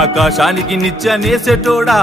ఆకాశానికి నిచ్చెనేసేటోడా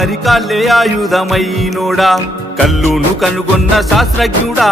అరికాళ్ళే ఆయుధమైనోడా కల్లును కనుగొన్న శాస్త్రజ్ఞుడా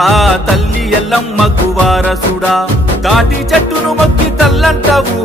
తల్లి ఎల్లమ్మకు వారసుడా తాటి చెట్టును మొక్కి తల్లంటవు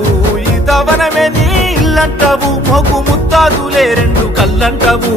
ఈతవనమే నీ ఇల్లంటవు మొగు ముత్తాదులే రెండు కల్లంటవు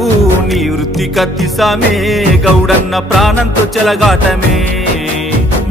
నీ వృత్తి కత్తిసామే గౌడన్న ప్రాణంతో చెలగాటమే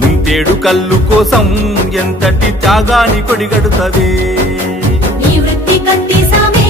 ముంతేడు కల్లు కోసం ఎంతటి త్యాగాని కొడిగడుతవే నీ వృత్తి కత్తిసామే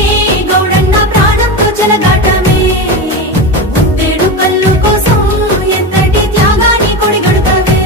గౌడన్న ప్రాణంతో చెలగాటమే ముంతేడు కల్లు కోసం ఎంతటి త్యాగాని కొడిగడుతవే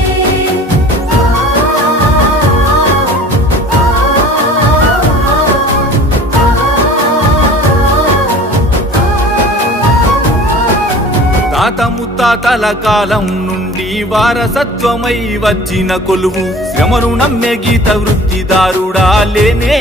తాత ముత్తాతల కాలం నుండి వారసత్వమై వచ్చిన కొలువు శ్రమను నమ్మే గీత వృత్తిదారుడా లేనే